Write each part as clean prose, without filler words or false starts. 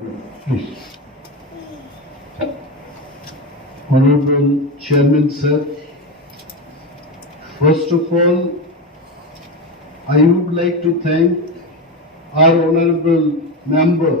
Please. Honorable Chairman, sir, first of all, I would like to thank our honorable member,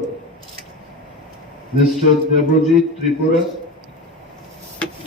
Mr. Debojit Tripura,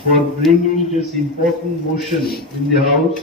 for bringing this important motion in the House.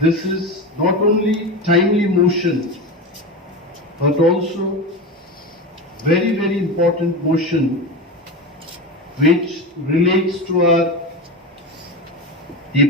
This is not only timely motion, but also very, very important motion which relates to our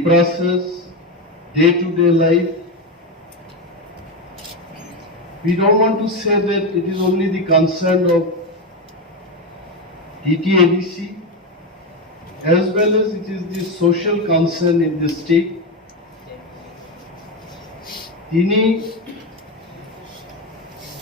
process, day-to-day life. We don't want to say that it is only the concern of TTADC, as well as it is the social concern in the state. তিনি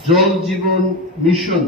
জল জীবন mission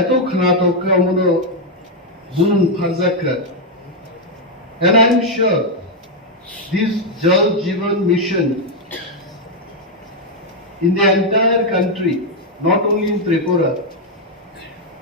এত খানাতক আমরা বুন ফাজাকার, and I am sure this Jal Jeevan mission in the entire country, not only in Tripura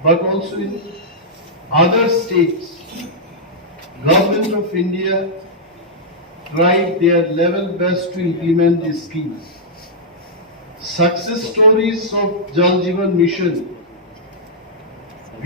but also in other states, Government of India tried their level best to implement this scheme. Success stories of Jal Jeevan mission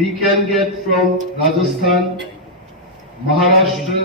we can get from Rajasthan, Maharashtra,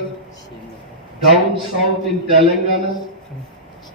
down south in Telangana,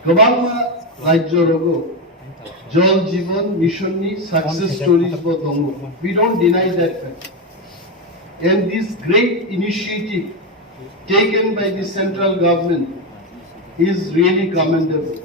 Gabanga Rajyorogo, Jal Jeevan mission ni success stories bo dongo. We don't deny that fact. And this great initiative taken by the central government is really commendable.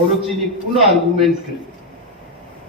Orochini kuna argument kare.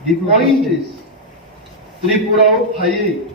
The point is, Tripura o phaye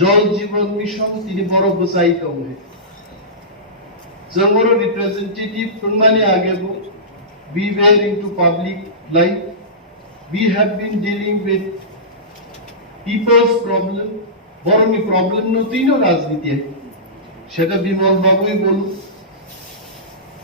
Jal Jeevan mission tini boro basai kaune. Zangoro representative punmani agebo, we were into public life. We have been dealing with people's problem. Boroni problem no tino rajniti hai. সেটা বিমল বাবুই বলুন,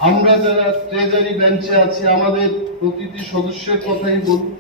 আমরা যারা treasury বেঞ্চে আছি আমাদের প্রতিটি সদস্যের কথাই বলুন,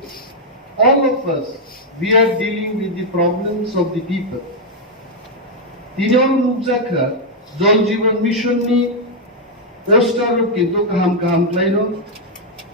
all of us we are dealing with the problems of the people. তিনিও নুবজাখা জল জীবন মিশন নি পোস্টারও কিন্তু কাহাম কাহাম ক্লাইনো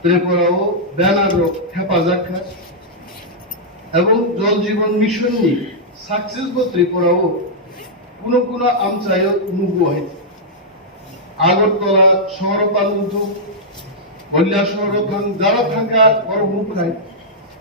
ত্রিপুরাও ব্যানারও হেফাজাখা এবং জল জীবন মিশন নি সাকসেস বো ত্রিপুরাও কোনো কোনো আমচায় নুগো হয় আগরতলা শহর পানুথু বল্লা শহর থাং যারা থাকা বড় মুখ খায়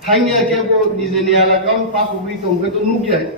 থাঙ্গিয়া কেবো নিজে নিয়ে এলাকাও পাকুবি তোমকে তো নুকিয়ায়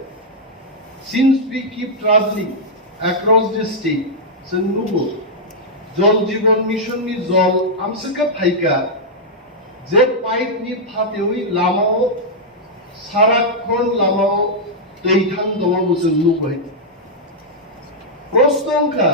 since we keep traveling across the state so nugo জল জীবন মিশন নি জল আমসকা থাইকা যে পাইপ নি ফাতে ওই লামাও সারাক্ষণ লামাও তৈথাং দমা বসে নুগো হয় প্রস্তংকা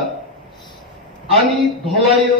আনি ধলায়ো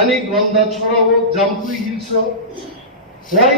আনি গন্ধা ছড়াবো Jampui hills why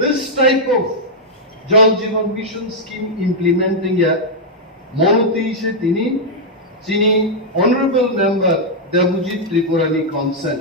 this type of Jal Jeevan mission scheme implementing ya মনতে এসে তিনি honorable member Debojit Tripurani concern.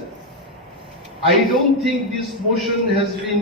I don't think this motion has been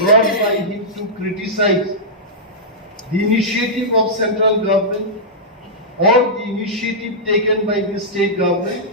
brought by him to criticize the initiative of central government or the initiative taken by the state government,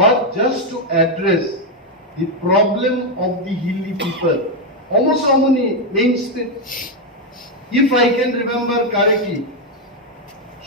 but just to address the problem of the hilly people. Almost how many mainstream? If I can remember correctly,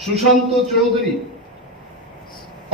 Sushanto Chaudhary,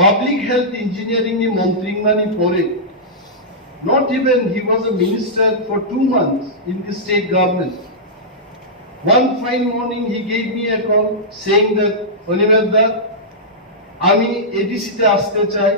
public health engineering ni montring mani pore, not even he was a minister for 2 months in the state government. One fine morning he gave me a call saying that Onimelda, আমি এডিসিতে আসতে চাই,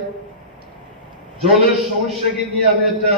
জলের সমস্যাকে নিয়ে আমি একটা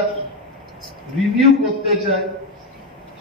review করতে চাই।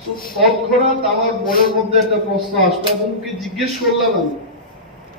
তো তৎক্ষণাৎ আমার মনের মধ্যে একটা প্রশ্ন আসলো এবং ওকে জিজ্ঞেস করলাম আমি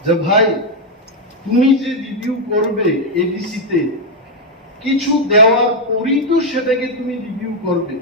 যে ভাই তুমি যে রিভিউ করবে এডিসিতে কিছু দেওয়ার পরেই তো সেটাকে তুমি রিভিউ করবে,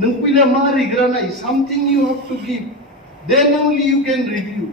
নং কইলা মা রিগ্রা নাই, something you have to give, then only you can review.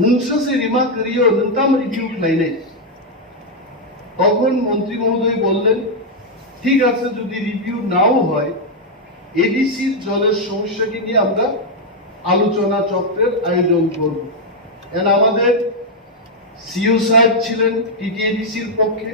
মুনসা সে রিমা করিও নন্তাম রিভিউ লাইলে। তখন মন্ত্রী মহোদয় বললেন ঠিক আছে যদি রিভিউ নাও হয় এডিসির জলের সমস্যাকে নিয়ে আমরা আলোচনা চক্রের আয়োজন করব। আমাদের সিও সাহেব ছিলেন টিটিএডিসির পক্ষে,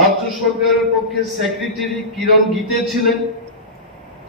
রাজ্য সরকারের পক্ষে সেক্রেটারি কিরণ গীতে ছিলেন,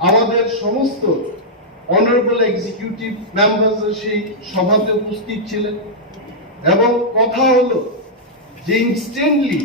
আমাদের সমস্ত অনারেবল এক্সিকিউটিভ মেম্বার্স সেই সভাতে উপস্থিত ছিলেন। এবং কথা হলো যে ইনস্ট্যান্টলি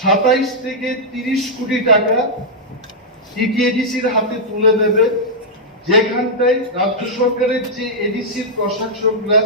27 থেকে 30 কোটি টাকা টিটিএডিসির হাতে তুলে দেবে, যেখানটায় রাজ্য সরকারের যে এডিসির প্রশাসকরা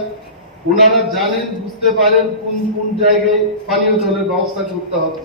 ওনারা জানেন, বুঝতে পারেন কোন কোন জায়গায় পানীয় জলের ব্যবস্থা করতে হবে।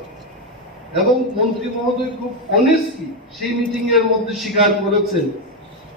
এবং মন্ত্রী মহোদয় খুব অনেস্টলি সেই মিটিং এর মধ্যে স্বীকার করেছেন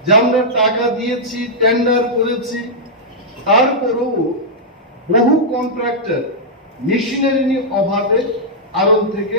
যে আমরা টাকা দিয়েছি, টেন্ডার করেছি, তারপরেও বহু কন্ট্রাক্টর মেশিনারি অভাবে আরন থেকে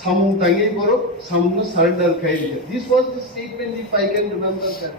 সামুং তাঙ্গেই বড় সামুং সারেন্ডার খাইছে। This was the statement if I can remember that.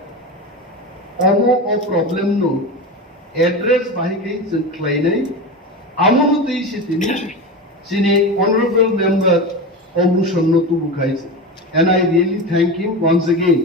অমো ও প্রবলেম নো এড্রেস বাহিকে ক্লাইনাই আমনো তেইছে তিনি অনারেবল মেম্বার অমুসন্ন তুবু খাইছে। and I really thank him once again.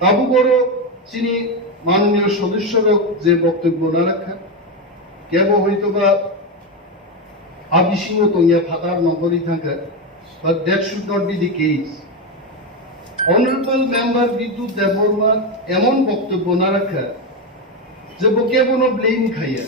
তাবু বড় তিনি মাননীয় সদস্যরক যে বক্তব্য না রাখা কেবল হয়তোবা আবিসিংহ তৈয়া ফাদার নগরী থাকা, but that should not be the case. Honourable member বিদ্যুৎ দেববর্মা এমন বক্তব্য না রাখা যে কেবল ব্লেম খাইয়া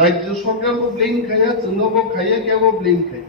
রাজ্য সরকার ব্লেম খাইয়া চন্দ্র খাইয়া কেবল ব্লেম খাইয়া।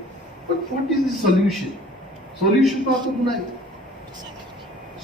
But what is the solution? Solution তো আসলে নাই।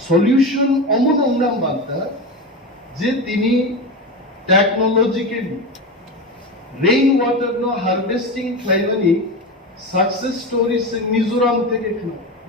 সলিউশন অমন অঙ্গাম বার্তা যে তিনি টেকনোলজিক্যালি রেইন ওয়াটার নো হারভেস্টিং ক্লাইমানি সাকসেস স্টোরিজ মিজোরাম থেকে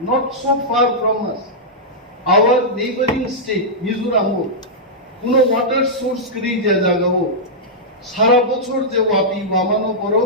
not so far from us, our neighbouring state মিজোরামও কোনো ওয়াটার সোর্স করি যে জায়গাও সারা বছর যে ওয়াপি মামানো বড়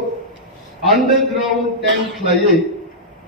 underground tank laye,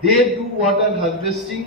they do water harvesting,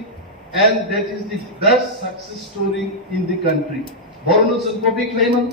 and that is the best success story in the country. Bornos and Kopi Clayman.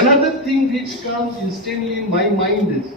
Another thing which comes instantly in my mind is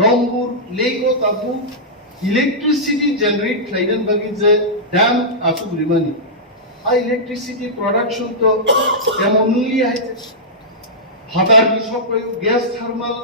Dongur, Lego, Tapu, electricity generate Clayman Bagidze dam Asu Grimani. Electricity production to Yamonuli Hatar Bishop, gas thermal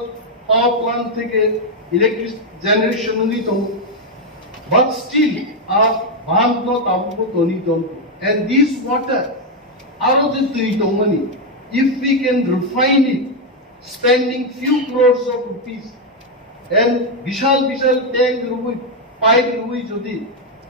power plant থেকে electric generation নিত, but still are banned not out of and this water are the money. If we can refine it, spending few crores of rupees and bishal tank rubi pipe rubi jodi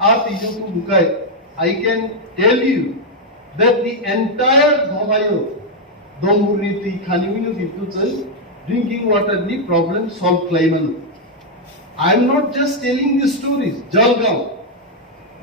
are tijoku bukai, I can tell you that the entire Dholayo Donguriti Khanimino Bituchal drinking water the problem solved Clayman. I am not just telling the stories. Jalgaon,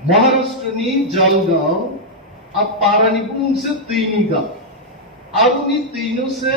Maharashtra ni Jalgaon, ab Paranipum se Tini gaon. Abuni Tino se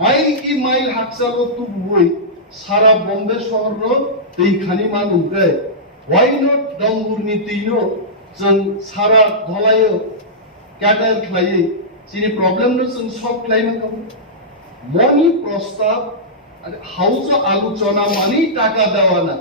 mile ki mile haksalo tu boi. Sara Bombay শহর tei khani man ugai. Why not Dongur ni Tino? Jang sara dholayo katar khlaye. Chini problem no jang solve Clayman kamu. মনি প্রস্তাব হাউজে আলোচনা মানেই টাকা দেওয়া না,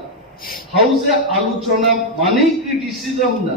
হাউজে আলোচনা মানেই ক্রিটিসিজম না,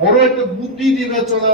বড় একটা বুদ্ধি বিবেচনা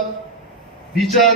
বিচার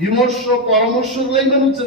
বিমর্শ পরামর্শ লাইন হচ্ছে।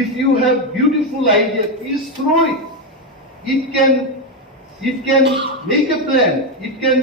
If you have beautiful idea please throw it, it can make a plan, it can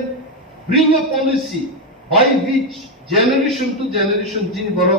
bring a policy by which generation to generation যিনি বড়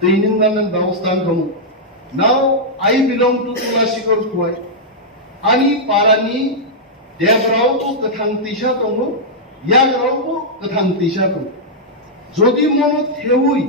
ট্রেনিং নামের ব্যবস্থা করুন। Now I belong to Tulashikor Kuai. Ani Parani Devrao Kathang Tisha Tongo, Yagrao Kathang Tisha Tongo. Jodi Mono Theui,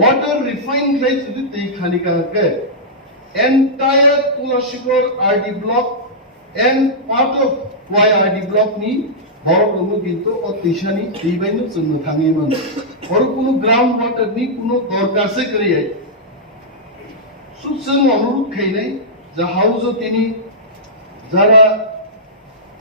water refined rice with the Khanika. Entire Tulashikor RD block and part of Kuai RD block ni Borokono Ginto or Tishani, Tibanu Sunuthangiman. Or Kuno groundwater ni Kuno Dorkase Kriya. সুতরাং অনুরোধ খাই নাই যে হাউজও তিনি যারা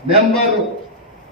member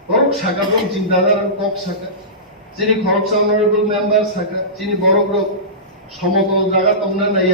করক শাখা এবং চিন্তাধারা কক শাখা যিনি খরচ অনারেবল মেম্বার শাখা যিনি বড় বড় সমতল জায়গা তোমরা নাই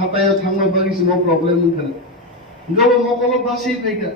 হাতায় থামনা বাগিছে নো প্রবলেম ওখানে গব মকল বাসি পেকা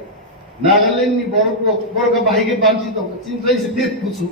নাগাল্যান্ড নি বড় বড় বাহিকে বাঞ্চিত চিন্তাইছে পেট পুছু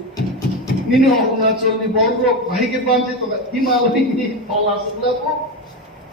নিনি অরুণাচল নি বড় ভাইকে বাঁধে তো হিমালয় নি তলাসগুলা তো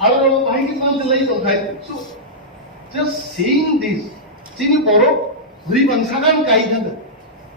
আর ভাইকে বাঁধে লাই তো খাই সো জাস্ট সেইং দিস চিনি বড় দুই বাংসাগান গাই থাকে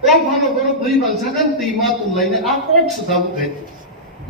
ও ভালো বড় দুই বাংসাগান दैमा তুলাইনে আ কক সাবু খাই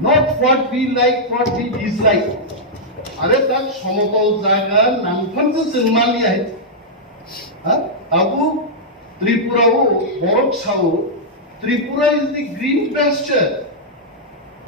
not what we like what we dislike আরে তার সমতল জায়গা নামফানকে जों मालिया আবু ত্রিপুরাও বরফ ছাও Tripura is the green pasture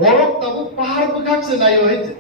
বরফ তাবু পাহাড় বগাছে নাই হয়েছে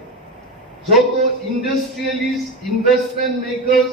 যত industrialist investment makers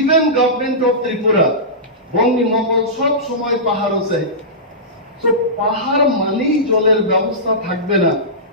even government of Tripura বঙ্গি মহল সব সময় পাহাড় আছে তো পাহাড় মানেই জলের ব্যবস্থা থাকবে না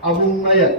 Abu নায়া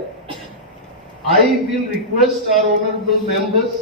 I will request our honorable members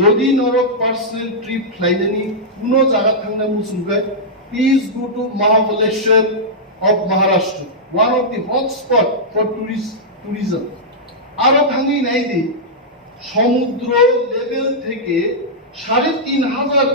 যদি নরক পার্সোনাল ট্রিপ লাইনানি কোনো জায়গা থাকলে মুসুমগাই please go to Mahabaleshwar of Maharashtra one of the hot spot for tourism আরো থাঙ্গি নাই দি সমুদ্র লেভেল থেকে ৩,৫০০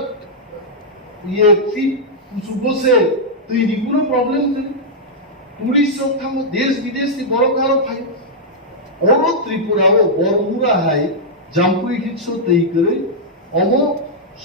ফিট উঁচু বসে তৈরি কোনো প্রবলেম নেই টুরিস্ট সব থাকো দেশ বিদেশ দি বড় কারো ফাই অর ত্রিপুরাও বড়মুরা হাই জাম্পুই হিটসো তৈ করে অম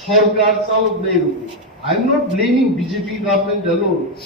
সরকার চালক নেই রূপে I am not blaming BJP government alone.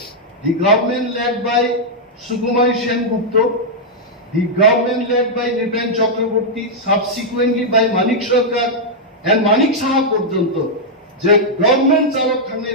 The government led by Sukumar Sengupta, the government led by Nipen Chakraborty, subsequently by Manik Sarkar and Manik Saha porjonto যে গভর্নমেন্ট চালক থাকলে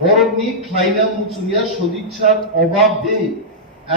বরগ্নি ক্লাইনা মুচুনিয়া সদিচ্ছার অভাব নেই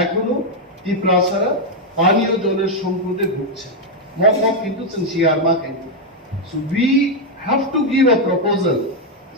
এখনো ত্রিপুরাসারা পানীয় জলের সংকটে ভুগছে কিন্তু সিনসিয়ার মা কিন্তু so we have to give a proposal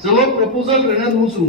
চলো প্রপোজাল রেনান মুচু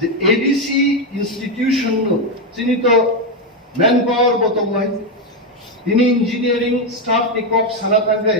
যে এডিসি ইনস্টিটিউশন যিনি তো ম্যান পাওয়ার বতম হয় তিনি ইঞ্জিনিয়ারিং স্টাফ নিকক সানা থাকবে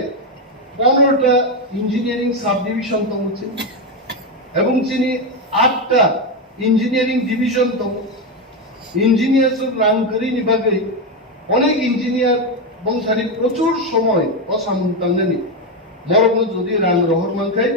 15টা ইঞ্জিনিয়ারিং সাব ডিভিশন তমছে এবং তিনি 8টা ইঞ্জিনিয়ারিং ডিভিশন তম ইঞ্জিনিয়ার্স রান করি নিবাগে অনেক ইঞ্জিনিয়ার বংশারি প্রচুর সময় অসামন্তাঙ্গনি মরগ্ন যদি রান রহর মানখাই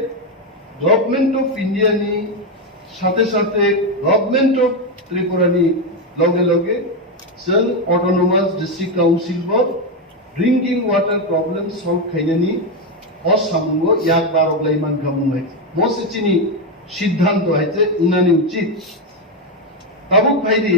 গভর্নমেন্ট অফ ইন্ডিয়া নি সাথে সাথে গভর্নমেন্ট অফ ত্রিপুরা নি লগে লগে जों অটোনোমাস ডিস্ট্রিক্ট কাউন্সিল বর ড্রিঙ্কিং ওয়াটার প্রবলেম সলভ খাইনানি অসামঙ্গ একবার অগ্লাইমান গামুমাই মসিচিনি সিদ্ধান্ত হয়েছে উনানি উচিত তাবুক ভাইদি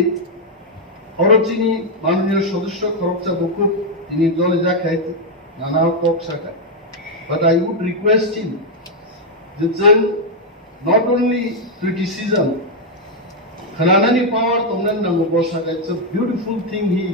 অরচিনি মাননীয় সদস্য খরচা বকুব তিনি দলে যা খাইতে নানা কক শাখা but I would request him যে जों not only criticism Khananani power tomnan nango bosaka it's a beautiful thing he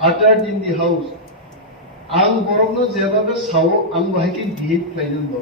uttered in the house ang borogno jebabe sao ang bahike behave kailen do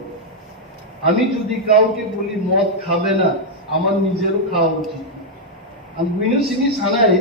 আমি যদি কাউকে বলি মদ খাবে না আমার নিজেরও খাওয়া উচিত আমি বুঝিনো সিনি সানাই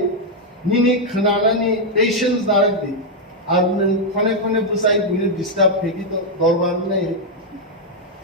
নিনি খানানানি পেশেন্স দাঁড়াতে আর ক্ষণে ক্ষণে বসাই বুঝে ডিস্টার্ব ফেকি তো দরবার নেই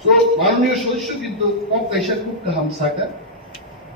সো মাননীয় সদস্য কিন্তু কম কাইসা খুব কাহাম সাকা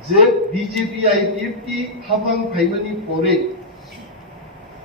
যে বিজেপি আইপিএফটি হাফাং ফাইমানি পরে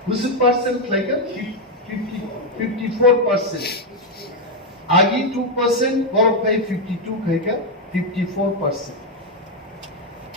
50% খাইকা 54% আগে 2% বড় খাই 52 খাইকা 54%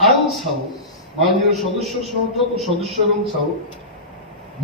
আং সাউ মাননীয় সদস্য সংসদ ও সদস্য রং সাউ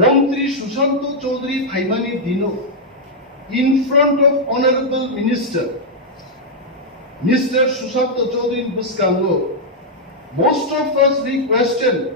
মন্ত্রী সুশান্ত চৌধুরী ফাইমানি দিনো in front of honorable minister Mr. Sushant Chaudhary Buskango, most of us we question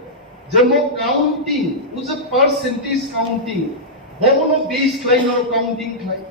Jamo counting, who's a percentage counting, Bono baseline or counting like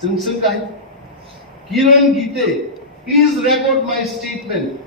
Simsilkai. Kiran Gite, please record my statement.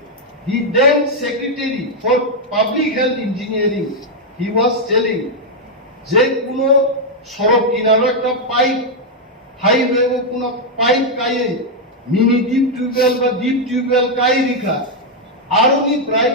The then Secretary for Public Health Engineering, he was telling, Je Kuno Sorok Kinaraka pipe, highway Kuno pipe Kaye. Mini deep tubewell বা deep tubewell কাই রেখা আরো কি প্রায়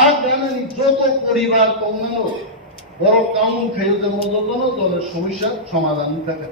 আর জানানি যত পরিবার কমনানো বড় কাউন খাইও যে মদতন জলের সমস্যা সমাধান থাকে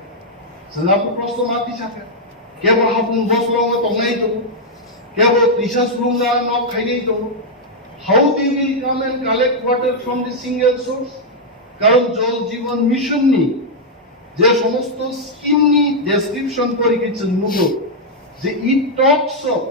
সেনাপু প্রশ্ন মাতি থাকে কেবল হাপুন বসলং তংনাই তো কেবল রিসার্চ রুম না নক খাইনেই তো how they will come and collect water from the single source কারণ জল জীবন মিশন নি যে সমস্ত স্কিম নি ডেসক্রিপশন করে কিছু নুগো যে it talks of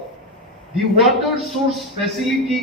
the water source facility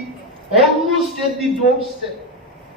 almost at the doorstep.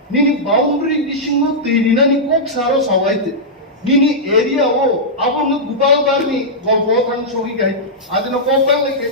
Nini boundary dishingo tirina ni kok saro sawaite. Nini area o abang gubal barni golpotan shogi gai. Adina kopang leke.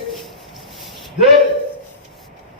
De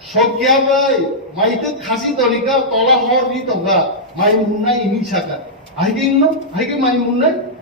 shogya bai maite khasi tolika tola hor ni toga mai munna ini saka. Aige mai munna.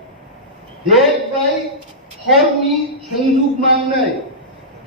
Dek bai hor ni songjug mangnai.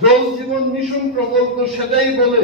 Jal Jeevan Mission প্রকল্প সেটাই বলে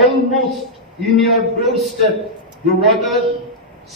almost in your doorstep the water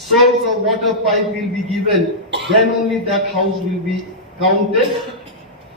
source of water pipe will be given, then only that house will be counted,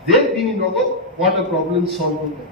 then tini nogo water problem solve hobe.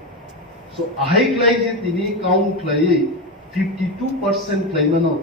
So I like je tini count lai 52% lai mano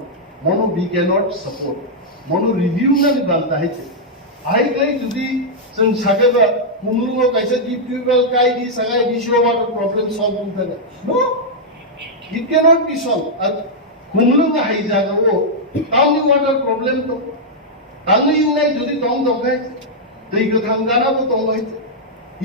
mono we cannot support mono review na ni balta hai I like jodi जों साकेबा कुमरुङो कायसा deep well kai di sagai di show water problem solve होता no it cannot be solved at कुमरुङो हाइ जागाओ town water problem तो town युङै जदि दङ दङै दै गोथां गानाबो दङै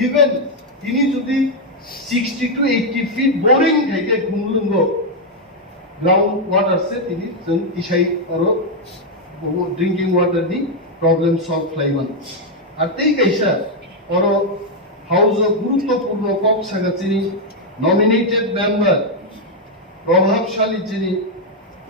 even तिनी जदि 60 to 80 feet boring थाइके कुमरुङो ground water से तिनी जों इसाइ अरो drinking water नि problem solve खालामन আর তেই কাইসা অর হাউস গুরুত্বপূর্ণ কক সাগা চিনি নমিনেটেড মেম্বার প্রভাবশালী চিনি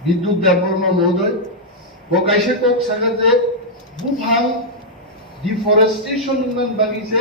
বিদ্যুৎ দেববর্মা মহোদয় ও কাইসা কক সাগা যে বুফাং ডিফরেস্টেশন উন্নয়ন বাগিছে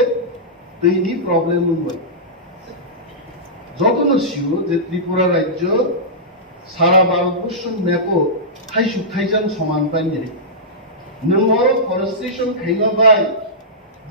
তৈনি প্রবলেম উন্নয় যতন সিও যে ত্রিপুরা রাজ্য সারা ভারতবর্ষ ম্যাপও থাইসু থাইজান সমান পাইনি নমর ফরেস্টেশন খাইবা বাই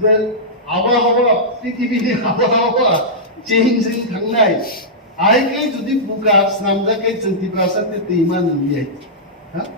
যে আবহাওয়া পৃথিবীর আবহাওয়া চেঞ্জিং থাকনাই আইকে যদি বুকাস নামদাকে চিন্তি প্রাসাতে তেইমান নিয়ে হ্যাঁ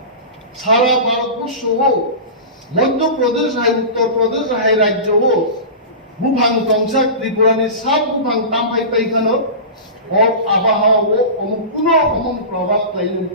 সারা ভারতবর্ষ ও মধ্যপ্রদেশ হাই উত্তরপ্রদেশ হাই রাজ্য ও বুফাং তংসাক ত্রিপুরানি সাত বুফাং তামপাই পাইখানো ও আবহাওয়া ও কোনো রকম প্রভাব লাইলেন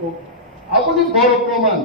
আপনি বড় প্রমাণ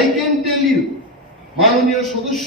I can tell you মাননীয় সদস্য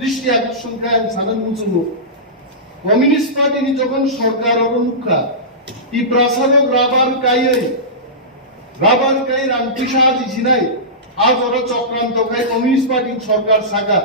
দৃষ্টি আকর্ষণ করেন সাধারণ মুচুম কমিউনিস্ট পার্টি নি যখন সরকার অরুণুখা ই প্রাসাদক রাবার কাই রামকৃষ্ণ আজি ছিনাই আজ ওরা চক্রান্ত খাই communist party Sarkar Saka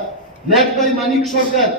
led by Manik Sarkar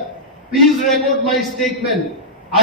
please record my statement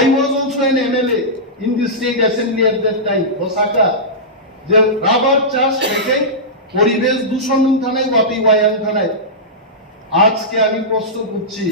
I was also an MLA in the state assembly at that time Osaka যে রাবার চাষ থেকে পরিবেশ দূষণ থানায় বাতি ওয়ায়াং থানায় আজকে আমি প্রশ্ন করছি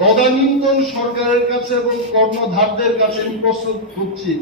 তদানীন্তন সরকারের কাছে এবং কর্ণধারদের কাছে আমি প্রশ্ন করছি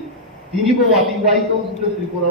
তিনি বাতি ওয়াই তো ত্রিপুরা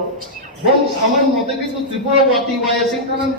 এবং সামান্য মতে কিন্তু ত্রিপুরা বাতি ওয়াই আছেন কারণ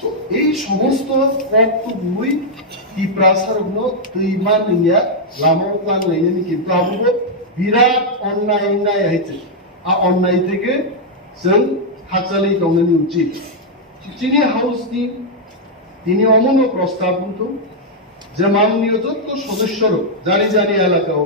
তো এই সমস্ত কর্তব্যই ত্রিপ্রাসার তৈমান নিয়া লামাও প্লান লাইনে কিন্তু আবু বিরাট অন্যায় হয়েছে আর অন্যায় থেকে जों হাতচালি দংনি উচিত চিনি হাউসনি তিনি অমন প্রস্তাব কিন্তু যে মাননীয় যত সদস্যর জানি এলাকাও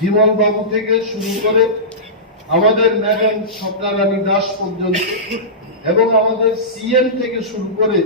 বিমল বাবু থেকে শুরু করে আমাদের ম্যাডাম স্বপ্নারানী দাস পর্যন্ত এবং আমাদের সিএম থেকে শুরু করে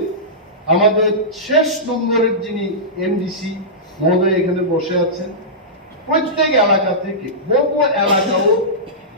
আমাদের শেষ নম্বরের যিনি এমডিসি মহোদয় এখানে বসে আছেন প্রত্যেক এলাকা থেকে বহু এলাকাও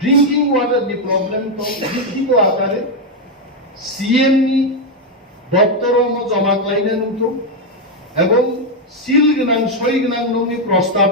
ড্রিঙ্কিং ওয়াটার নি প্রবলেম তো লিখিত আকারে সিএম নি দপ্তর জমা ক্লাইনে নুতো এবং সিল গনাং সই গনাং ননি প্রস্তাব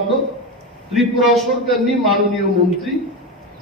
ত্রিপুরা সরকারনি মাননীয় মন্ত্রী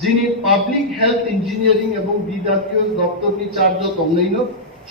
যিনি পাবলিক হেলথ ইঞ্জিনিয়ারিং এবং বিদ্যাতীয় দপ্তরনি চার্জ তমনাইন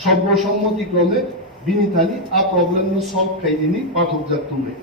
সর্বসম্মতিক্রমে বিনিথানি আ প্রবলেম সলভ খাইদিনি পাঠক জাতুমে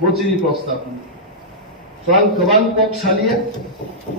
বচিনি প্রস্তাব সোয়ান কবান কক সালিয়া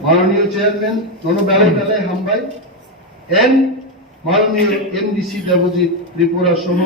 মাননীয় চেয়ারম্যান নন বেলায় হামবাই এন মাননীয় এমডিসি দেবজিৎ ত্রিপুরা সহ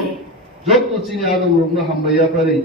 যত চিনি আদম রুগ্ন হামবাইয়া পারে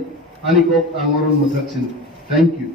আনি কক আমরণ মথাচ্ছেন থ্যাংক ইউ